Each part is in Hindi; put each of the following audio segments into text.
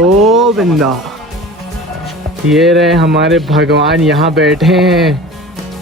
ओ बिंदा, ये रहे हमारे भगवान यहाँ बैठे हैं।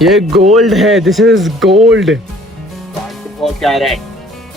ये गोल्ड है, दिस इज गोल्ड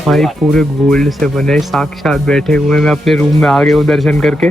भाई, पूरे गोल्ड से बने साक्षात बैठे हुए। मैं अपने रूम में आ गया हूँ दर्शन करके,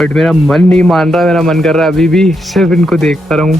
बट मेरा मन नहीं मान रहा। मेरा मन कर रहा है अभी भी सिर्फ इनको देखता रहूं।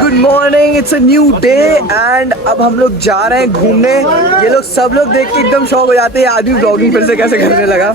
Good morning, it's a new day and अब हम लोग जा रहे हैं घूमने। ये लोग सब लोग देख के एकदम शॉक हो जाते हैं, आदमी ब्लॉगिंग फिर से कैसे करने लगा।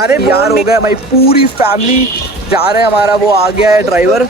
अरे यार हो गया, हमारी पूरी फैमिली जा रहे हैं। हमारा वो आ गया है ड्राइवर,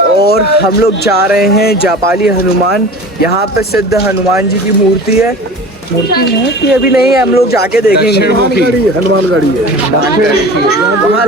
और हम लोग जा रहे हैं जापाली हनुमान। यहाँ पे सिद्ध हनुमान जी की मूर्ति है। मूर्ति है कि अभी नहीं है, हम लोग जाके देखेंगे। हनुमान गाड़ी है। वहाँ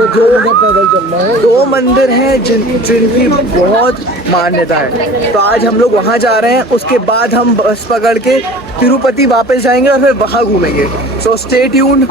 दो मंदिर हैं जिनकी बहुत मान्यता है, तो आज हम लोग वहाँ जा रहे हैं। उसके बाद हम बस पकड़ के तिरुपति वापस जाएंगे और फिर वहाँ घूमेंगे। So stay tuned,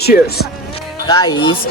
cheers guys.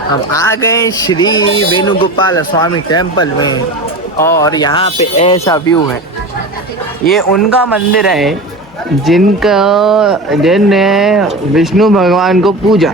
हम आ गए श्री वेणुगोपाल स्वामी टेम्पल में, और यहाँ पे ऐसा व्यू है। ये उनका मंदिर है जिनने विष्णु भगवान को पूजा।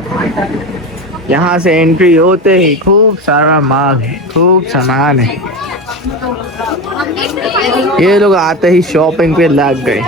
यहाँ से एंट्री होते ही खूब सारा माल है, खूब सामान है। ये लोग आते ही शॉपिंग पे लग गए।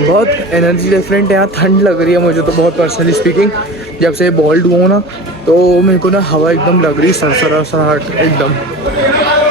बहुत एनर्जी डिफरेंट है यहाँ। ठंड लग रही है मुझे तो बहुत, पर्सनली स्पीकिंग। जब से बॉल्ड हुआ ना तो मेरे को ना हवा एकदम लग रही, सरसराहट एकदम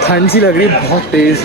ठंड सी लग रही है, बहुत तेज़।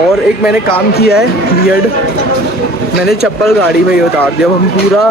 और एक मैंने काम किया है वियर्ड, मैंने चप्पल गाड़ी में ही उतार दिया। अब हम पूरा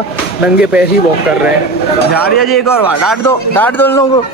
नंगे पैर ही वॉक कर रहे हैं। जा रही है जी, एक और बार डांट दो उन लोगों को।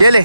ये ले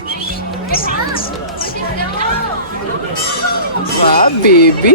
वाह बेबी,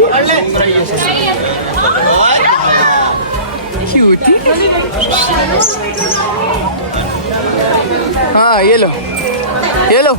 क्यूटी। हाँ ये लो, ये लो।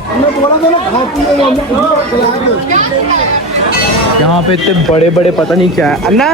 यहाँ पे इतने बड़े बड़े पता नहीं क्या है। अन्ना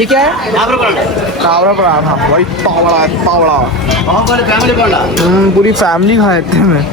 ये क्या है? कावड़ा पराठा भाई, पावड़ा। पूरी फैमिली खाए थे। मैं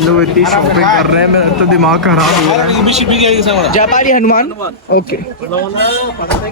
लोग इतनी शॉपिंग कर रहे हैं, मेरा तो दिमाग खराब हो रहा है। जापाली हनुमान, ओके।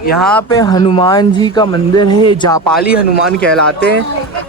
यहाँ पे हनुमान जी का मंदिर है, जापाली हनुमान कहलाते हैं।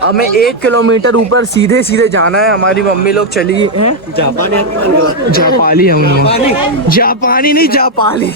हमें 1 किलोमीटर ऊपर सीधे सीधे जाना है। हमारी मम्मी लोग चली हैं। जापाली हनुमान, जापानी नहीं जापाली,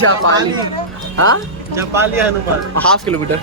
जापाली। हाँ जापाली हनुमान, 1/2 किलोमीटर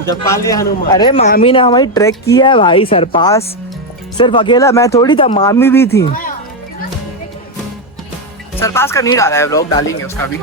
जापाली हनुमान। अरे मामी ने हमारी ट्रैक किया है भाई, सरपास। सिर्फ अकेला मैं थोड़ी था, मामी भी थी। सरपास का नहीं डाला है व्लॉग, डालेंगे उसका भी।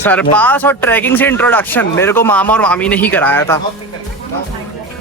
सरपास और ट्रैकिंग से इंट्रोडक्शन मेरे को मामा और मामी ने ही कराया था।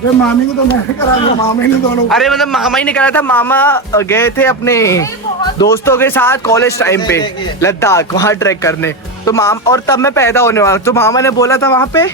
मामी को तो मैंने कराया, मामी ने दोनों। अरे मतलब मामा ही ने कराया था। मामा गए थे अपने दोस्तों के साथ कॉलेज टाइम पे लद्दाख, वहाँ ट्रैक करने। तो और तब मैं पैदा होने वाला, तो मामा ने बोला था वहाँ पे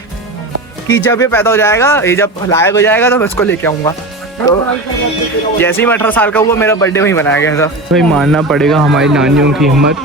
कि जब ये पैदा हो जाएगा, ये जब लायक हो जाएगा तो मैं इसको लेके आऊँगा। तो जैसे ही मैं 18 साल का हुआ, मेरा बर्थडे वहीं बनाया गया था। भाई मानना पड़ेगा हमारी नानियों की हिम्मत।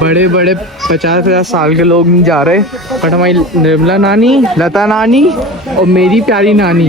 बड़े बड़े 50-50 साल के लोग नहीं जा रहे, बट हमारी निर्मला नानी, लता नानी और मेरी प्यारी नानी,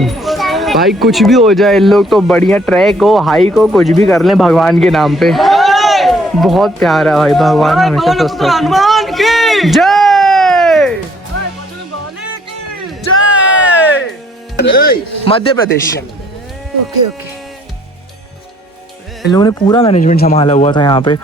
भाई कुछ भी हो जाए, इन लोग तो बढ़िया ट्रैक हो, हाइक हो, कुछ भी कर लें भगवान के नाम पे। बहुत प्यार है भाई, भगवान हमेशा स्वस्थ रखे। जय जय मध्य प्रदेश। ओके। इन लोगों ने पूरा मैनेजमेंट संभाला हुआ था यहाँ पे।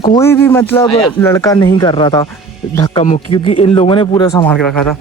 कोई भी मतलब लड़का नहीं कर रहा था धक्का मुक्की, क्योंकि इन लोगों ने पूरा संभाल के रखा था।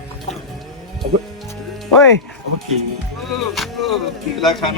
ओए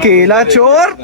केला चोर,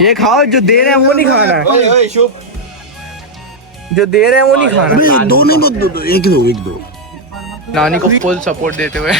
ये खाओ, जो दे रहे हैं वो नहीं खाना है, जो दे रहे हैं वो नहीं खाना। दो नहीं, दो, एक दो। नानी को फुल सपोर्ट देते हुए।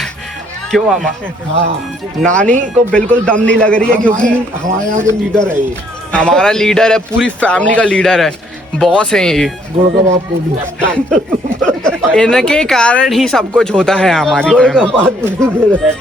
क्यों मामा? नानी को बिल्कुल दम नहीं लग रही है, क्योंकि हमारे यहाँ के लीडर है ये, हमारा लीडर है, पूरी फैमिली का लीडर है, बॉस है ये। इनके कारण ही सब कुछ होता है हमारी।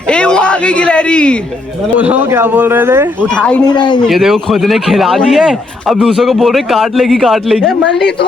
ए वो आगे की लहरी, बोलो क्या बोल रहे थे? उठा ही नहीं रहे। ये देखो खुद ने खिला दिए, अब दूसरों को बोल रहे काट लेगी। मंडी तो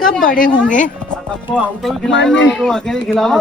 कब बड़े होंगे? आपको हमको भी खिलाएंगे तो अकेले खिलाओ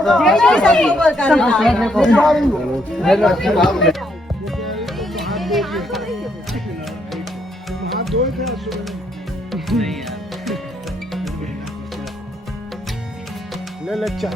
ले लच्चा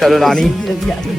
चलो नानी,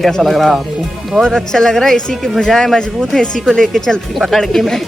कैसा लग रहा है आपको? बहुत अच्छा लग रहा है। इसी की भुजाएं मजबूत है, इसी को लेके चलती पकड़ के मैं।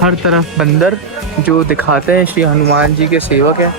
हर तरफ बंदर जो दिखाते हैं श्री हनुमान जी के सेवक है।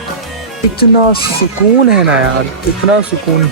इतना सुकून है ना यार, इतना सुकून।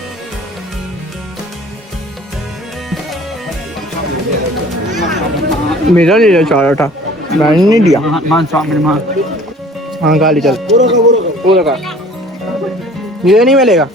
मेरा ले लिया चारोटा, मैंने नहीं दिया। हाँ गाली चल पूरा का ये नहीं मिलेगा।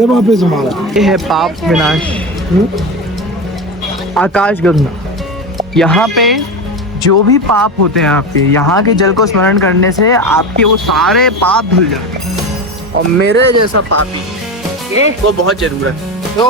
वापस हमारा ये है पाप विनाश आकाश गंगा। यहाँ पे जो भी पाप होते हैं आपके, यहाँ के जल को स्मरण करने से आपके वो सारे पाप धुल जाते हैं। और मेरे जैसा पापी वो बहुत जरूरत है। तो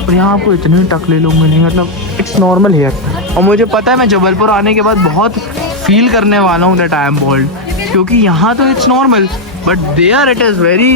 और यहाँ आपको इतने टकले लोग मिलेंगे, मतलब इट्स नॉर्मल हियर। और मुझे पता है मैं जबलपुर आने के बाद बहुत फील करने वाला हूँ दैट आई एम बोल्ड, क्योंकि यहाँ तो it's normal but there it is very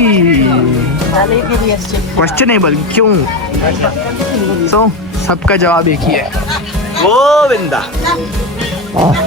questionable. क्यों? सो सबका जवाब एक ही है, गोविंदा।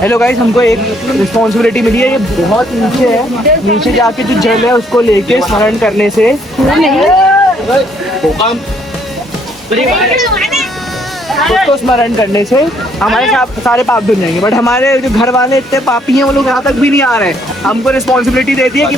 हेलो गाइस, हमको एक रिस्पॉन्सिबिलिटी मिली है। ये बहुत नीचे है, नीचे जाके जो जल है उसको लेके स्मरण करने से उसको स्मरण करने से हमारे सारे पाप धुल जाएंगे। बट हमारे जो घर वाले इतने पापी हैं, वो लोग यहाँ तक भी नहीं आ रहे। हमको रिस्पॉन्सिबिलिटी दे दी है कि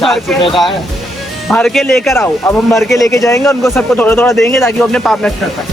भर के लेकर आओ। अब हम भर के लेके जाएंगे, उनको सबको थोड़ा थोड़ा देंगे ताकि वो अपने पाप नष्ट कर पाए।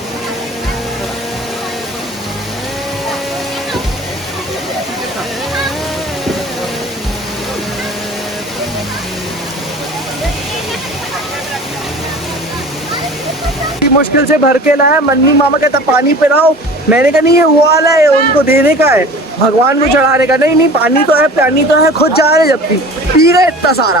मुश्किल से भर के लाया। मन्नी मामा कहता पानी पिलाओ, मैंने कहा नहीं ये वो वाला है, उनको देने का है, भगवान को चढ़ाने का। नहीं नहीं पानी तो है, पानी तो है, खुद जा रहे, जब पी गए इतना सारा।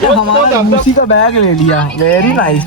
तो हमारा गुसी का बैग ले लिया, वेरी नाइस,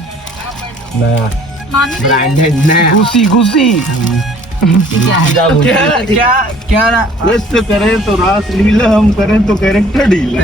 ब्रांडेड नया गुसी गुसी। क्या ना कृष्ण करे तो रास लीला, हम करें तो कैरेक्टर ढीला।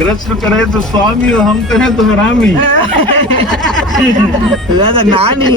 कृष्ण करे तो स्वामी और हम करें तो हरामी। नानी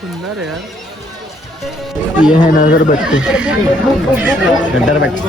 सुंदर है यार। ये है नजर बट्टू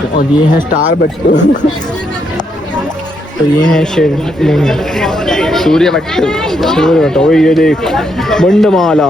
और ये है स्टार बट्टू। तो ये है शिवलिंग, सूर्य बट्टू। सूर्य बट्टू, ये देख मुंडमाला।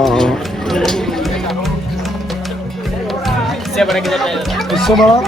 इससे बड़ा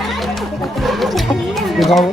दिखाओ।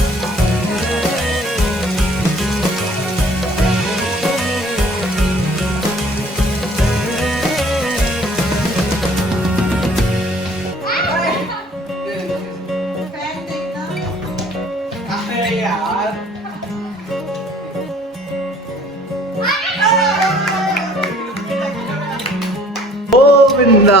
गोविंदा।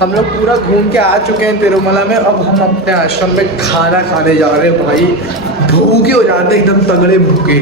हम लोग पूरा घूम के आ चुके हैं तिरुमला में। अब हम अपने आश्रम में खाना खाने जा रहे हैं। भाई भूखे हो जाते हैं, एकदम तगड़े भूखे,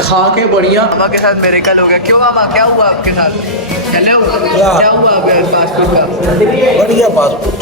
खा के बढ़िया। मामा के साथ मेरे कल हो गया। क्यों मामा, क्या हुआ आपके साथ? चले हो क्या हुआ आपके पासपोर्ट का? बढ़िया पासपोर्ट।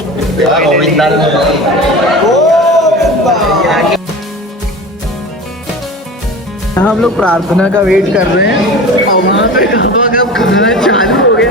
हम लोग प्रार्थना का वेट कर रहे हैं और वहाँ पे कब खाना चालू हो गया।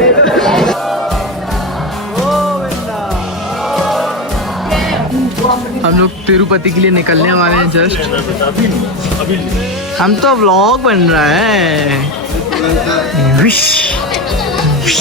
हम लोग तिरुपति के लिए निकलने वाले हैं जस्ट। हम तो व्लॉग बन रहा है। Wish wish.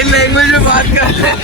साइन लैंग्वेज में बात कर रहे हैं।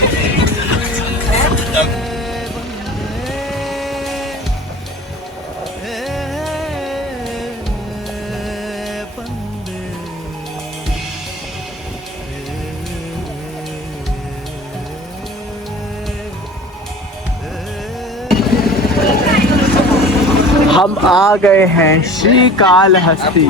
हम आ गए हैं श्रीकालहस्ती।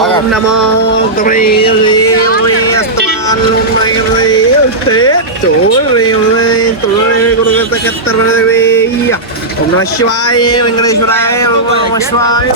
ओम नमो ओम नमः शिवाय वेंकटेश्वराय ओम नमः शिवाय।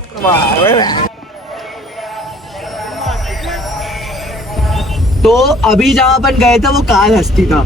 तो अभी जहाँ अपन गए थे वो कालहस्ती था।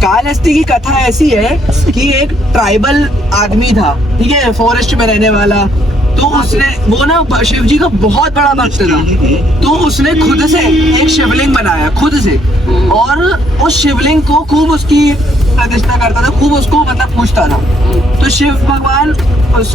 कालहस्ती की कथा ऐसी है कि एक ट्राइबल आदमी था, ठीक है, फॉरेस्ट में रहने वाला। तो उसने वो ना शिव जी का बहुत बड़ा भक्त था। तो उसने खुद से एक शिवलिंग बनाया, खुद से, और उस शिवलिंग को खूब उसकी प्रतिष्ठा करता था, खूब उसको मतलब पूजता था। तो शिव भगवान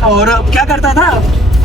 और क्या करता था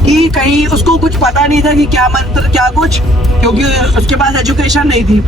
कि कहीं उसको कुछ पता नहीं था कि क्या मंत्र क्या कुछ, क्योंकि उसके पास एजुकेशन नहीं थी।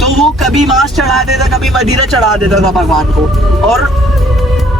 तो वो कभी मांस चढ़ा देता, कभी मदिरा चढ़ा देता था भगवान को।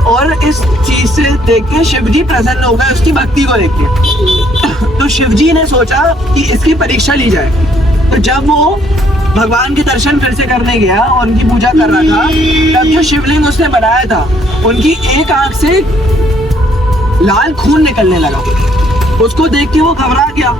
और इस चीज से देख के शिव जी प्रसन्न हो गए उसकी भक्ति को देख के। तो शिव जी ने सोचा कि इसकी परीक्षा ली जाए। तो जब वो भगवान के दर्शन फिर से करने गया और उनकी पूजा कर रहा था, तब जो शिवलिंग उसने बनाया था उनकी एक आंख से लाल खून निकलने लगा। उसको देख के वो घबरा गया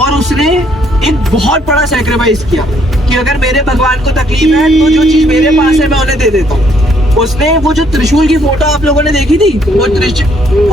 और उसने एक बहुत बड़ा सैक्रिफाइस किया कि अगर मेरे भगवान को तकलीफ है तो जो चीज मेरे पास है मैं उन्हें दे देता हूँ। उसने वो जो त्रिशूल की फोटो आप लोगों ने देखी थी, वो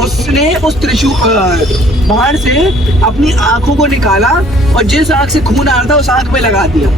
उसने उस त्रिशूल बाहर से अपनी आंखों को निकाला और जिस आंख से खून आ रहा था उस आंख में लगा दिया।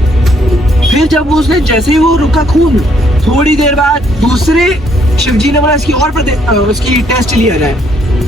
फिर जब उसने जैसे ही वो रुका खून, थोड़ी देर बाद दूसरे शिवजी ने बोला इसकी और उसकी टेस्ट लिया जाए।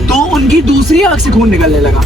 तो उनकी दूसरी आंख से खून निकलने लगा।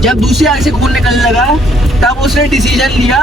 जब दूसरी आंख से खून निकलने लगा तब उसने डिसीजन लिया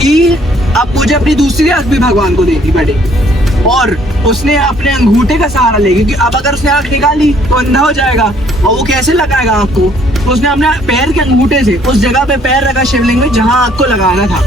कि अब मुझे अपनी दूसरी आंख भी भगवान को देनी पड़ेगी। और उसने अपने अंगूठे का सहारा ले, क्योंकि अब अगर उसने आंख निकाली तो अंधा हो जाएगा और वो कैसे लगाएगा आंख को। तो उसने अपने पैर के अंगूठे से उस जगह पे पैर रखा शिवलिंग में जहां आंख को लगाना था,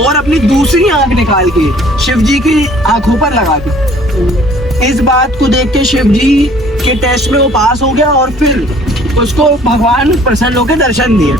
और अपनी दूसरी आंख निकाल के शिव जी की आंखों पर लगा दी। इस बात को देख के शिव जी के टेस्ट में वो पास हो गया और फिर उसको भगवान प्रसन्न होकर दर्शन दिए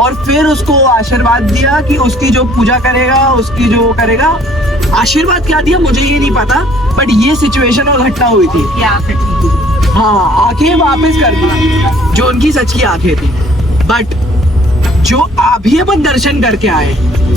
और फिर उसको आशीर्वाद दिया कि उसकी जो पूजा करेगा, उसकी जो करेगा। आशीर्वाद क्या दिया मुझे ये नहीं पता, बट ये सिचुएशन और घटना हुई थी। हाँ, आंखें वापस कर दी जो उनकी सच की आंखें थी। बट जो अभी अपन दर्शन करके आए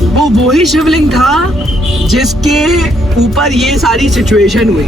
वो वही शिवलिंग था जिसके ऊपर ये सारी सिचुएशन हुई।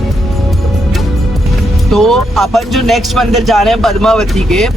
तो अपन जो नेक्स्ट मंदिर जा रहे हैं पद्मावती के,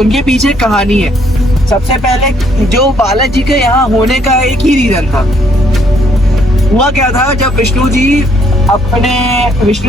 उनके पीछे कहानी है। सबसे पहले जो बालाजी के यहाँ होने का एक ही रीजन था। हुआ क्या था, जब विष्णु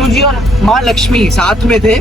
जी और माँ लक्ष्मी साथ में थे,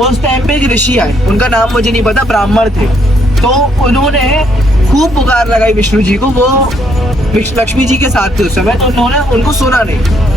उस टाइम पे एक ऋषि आए, उनका नाम मुझे नहीं पता, ब्राह्मण थे। तो उन्होंने खूब पुकार लगाई विष्णु जी को, वो लक्ष्मी जी के साथ थे उस समय, तो उन्होंने उनको सुना नहीं।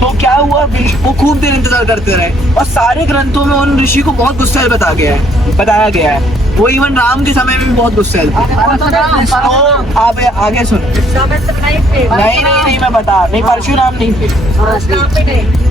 तो क्या हुआ, वो खूब देर इंतजार करते रहे और सारे ग्रंथों में उन ऋषि को बहुत गुस्सैल बताया गया है। वो इवन राम के समय में भी बहुत गुस्सैल थे। तो आप आगे सुन। नहीं मैं बता नहीं, परशुराम नहीं थे।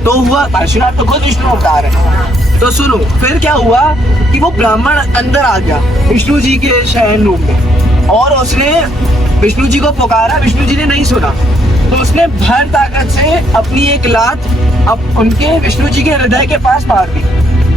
तो हुआ, परशुराम तो खुद विष्णु अवतार है। तो सुनो, फिर क्या हुआ कि वो ब्राह्मण अंदर आ गया विष्णु जी के शयन रूम में और उसने विष्णु जी को पुकारा। विष्णु जी ने नहीं सुना, तो उसने भर ताकत से अपनी एक लात अब उनके विष्णु जी के हृदय के पास मार दी।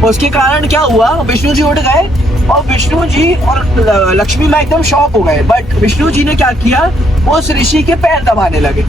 उसके कारण क्या हुआ, विष्णु जी उठ गए और विष्णु जी और लक्ष्मी माँ एकदम शॉक हो गए। बट विष्णु जी ने क्या किया, उस ऋषि के पैर दबाने लगे।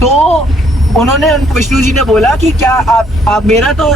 तो उन्होंने विष्णु जी ने बोला कि क्या आप मेरा तो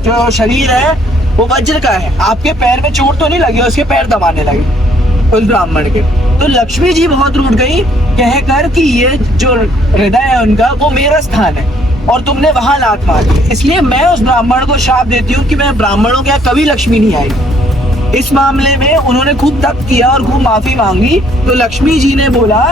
जो शरीर है वो वज्र का है, आपके पैर में चोट तो नहीं लगी। उसके पैर दबाने लगे उस ब्राह्मण के। तो लक्ष्मी जी बहुत रूठ गई, कहकर कि ये जो हृदय है उनका वो मेरा स्थान है और तुमने वहां लात मारी, इसलिए मैं उस ब्राह्मण को शाप देती हूँ कि मैं ब्राह्मणों के यहाँ कभी लक्ष्मी नहीं आई। इस मामले में उन्होंने खूब तप किया और खूब माफी मांगी। तो लक्ष्मी जी ने बोला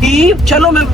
कि चलो मैं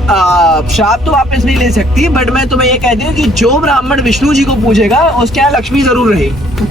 श्राप तो वापस नहीं ले सकती, बट मैं तुम्हें ये कहती हूँ कि जो ब्राह्मण विष्णु जी को पूजेगा उसके यहाँ लक्ष्मी जरूर रहेगी।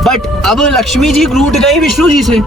बट अब लक्ष्मी जी रूठ गई विष्णु जी से,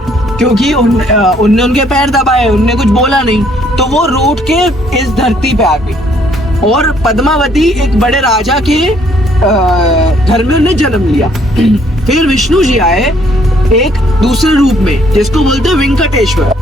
क्योंकि उनने उनके पैर दबाए, उनने कुछ बोला नहीं, तो वो रूठ के इस धरती पे आ गई। और पद्मावती एक बड़े राजा के घर में उन्हें जन्म लिया। फिर विष्णु जी आए एक दूसरे रूप में, जिसको बोलते हैं वेंकटेश्वर।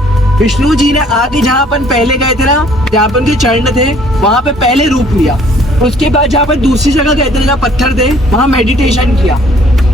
विष्णु जी ने आके जहाँ अपन पहले गए थे ना, जहाँ पर उनके चरण थे, वहां पे पहले रूप लिया। उसके बाद जहाँ पर दूसरी जगह गए थे जहाँ पत्थर थे, वहां मेडिटेशन किया।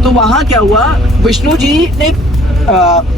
तो वहां क्या हुआ, विष्णु जी ने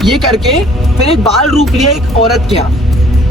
ये करके फिर एक बाल रूप लिया एक औरत के यहाँ।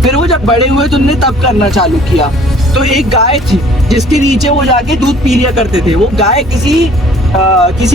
फिर वो जब बड़े हुए तो उन्होंने तब करना चालू किया। तो एक गाय थी जिसके नीचे वो जाके दूध पी लिया करते थे। वो गाय किसी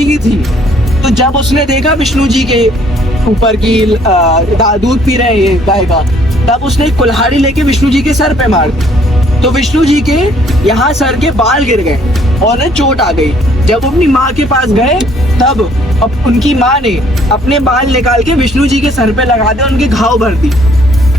की थी। तो जब उसने देखा विष्णु जी के ऊपर की दूध पी रहे हैं गाय का, तब उसने एक कुल्हाड़ी लेके विष्णु जी के सर पे मार दी। तो विष्णु जी के यहाँ सर के बाल गिर गए और उन्हें चोट आ गई। जब अपनी माँ के पास गए तब उनकी माँ ने अपने बाल निकाल के विष्णु जी के सर पे लगा दे, उनके घाव भर दी।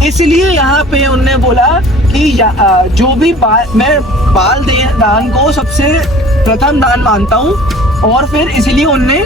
इसलिए यहाँ पे उनने बोला कि जो भी मैं बाल दान को सबसे प्रथम दान मानता हूँ। और फिर इसलिए उनने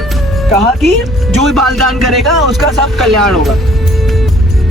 कहा कि जो भी बाल दान करेगा उसका सब कल्याण होगा।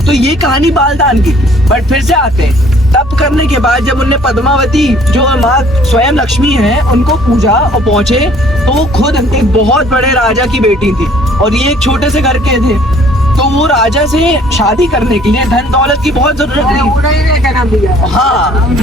तो ये कहानी बाल दान की। बट फिर से आते हैं, तप करने के बाद जब उनने पद्मावती जो माँ स्वयं लक्ष्मी है उनको पूजा और पहुंचे, तो वो खुद एक बहुत बड़े राजा की बेटी थी और ये एक छोटे से घर के थे। तो वो राजा से शादी करने के लिए धन दौलत की बहुत जरूरत थी। हाँ,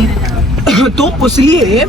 तो उसलिए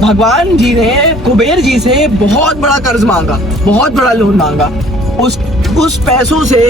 भगवान जी ने कुबेर जी से बहुत बड़ा कर्ज मांगा, बहुत बड़ा लोन मांगा। उस पैसों से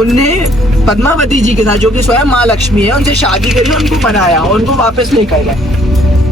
उनने पद्मावती जी के साथ, जो कि स्वयं माँ लक्ष्मी है, उनसे शादी करी, उनको बनाया और उनको वापस लेकर गए।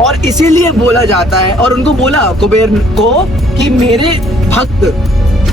और इसीलिए बोला जाता है, और उनको बोला कुबेर को कि मेरे भक्त,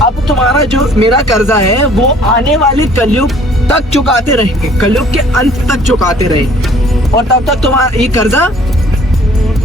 अब तुम्हारा जो मेरा कर्जा है वो आने वाले कलयुग तक चुकाते रहेंगे, कलयुग के अंत तक चुकाते रहेंगे, और तब तक तुम्हारा ये कर्जा,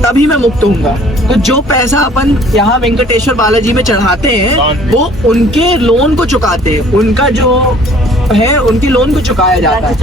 तभी मैं मुक्त होऊंगा। तो जो पैसा अपन यहाँ वेंकटेश्वर बालाजी में चढ़ाते हैं वो उनके लोन को चुकाते हैं, उनका जो है उनकी लोन को चुकाया जाता है।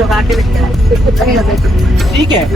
ठीक है,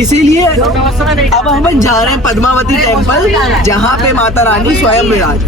इसीलिए अब हम जा रहे हैं पद्मावती टेम्पल, जहाँ पे माता रानी स्वयं विराज।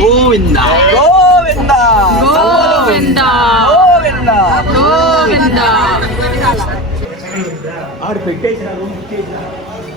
गोविंदा गोविंदा गोविंदा गोविंदा गोविंदा।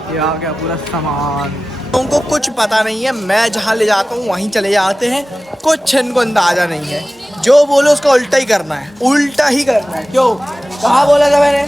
ये आ गया पूरा सामान। उनको कुछ पता नहीं है, मैं जहाँ ले जाता हूँ वहीं चले जाते हैं। कुछ इनको अंदाजा नहीं है, जो बोलो उसका उल्टा ही करना है, उल्टा ही करना है। क्यों, कहाँ बोला था मैंने?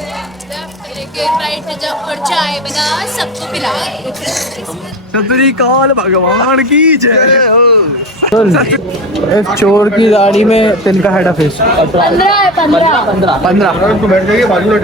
जब चाय बना सबको पिला। सतरीकाल भगवान की जय। एक चोर की गाड़ी में तिनका हेड ऑफिस 15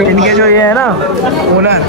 इनके जो ये है ना ओनर,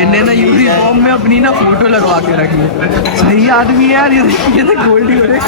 इनने ना यूनिफॉर्म में अपनी ना फोटो लगवा के रखी है। सही आदमी है यार, ये तो गोल्डी हो रहे।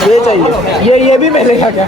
ये चाहिए, ये भी मिलेगा क्या?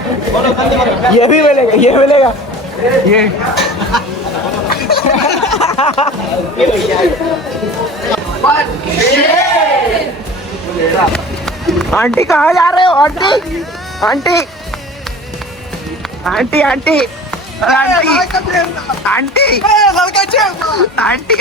ये भी मिलेगा, ये मिलेगा, ये आंटी कहाँ जा रहे हो? Aunty aunty aunty aunty aunty aunty aunty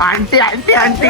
aunty aunty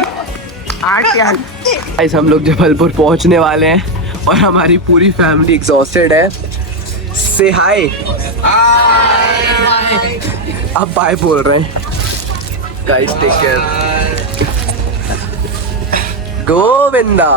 aunty aunty. हम लोग जबलपुर पहुंचने वाले हैं और हमारी पूरी फैमिली एग्जॉस्टेड है। से हाय, अब बाय बोल रहे हैं। Guys take care. Govinda.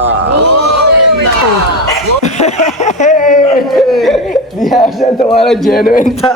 Reaction तुम्हारा जेन्युइन था।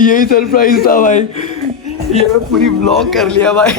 यही सरप्राइज था भाई, ये मैं पूरी ब्लॉग कर लिया भाई।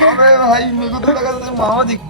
अबे भाई मेरे को तो लगा था मामा दिख।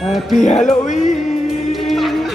Happy Halloween.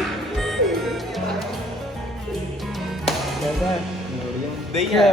नहीं है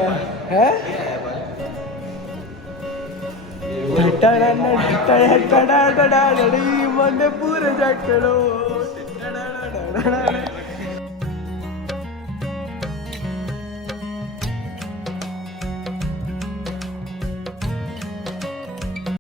मन पूरे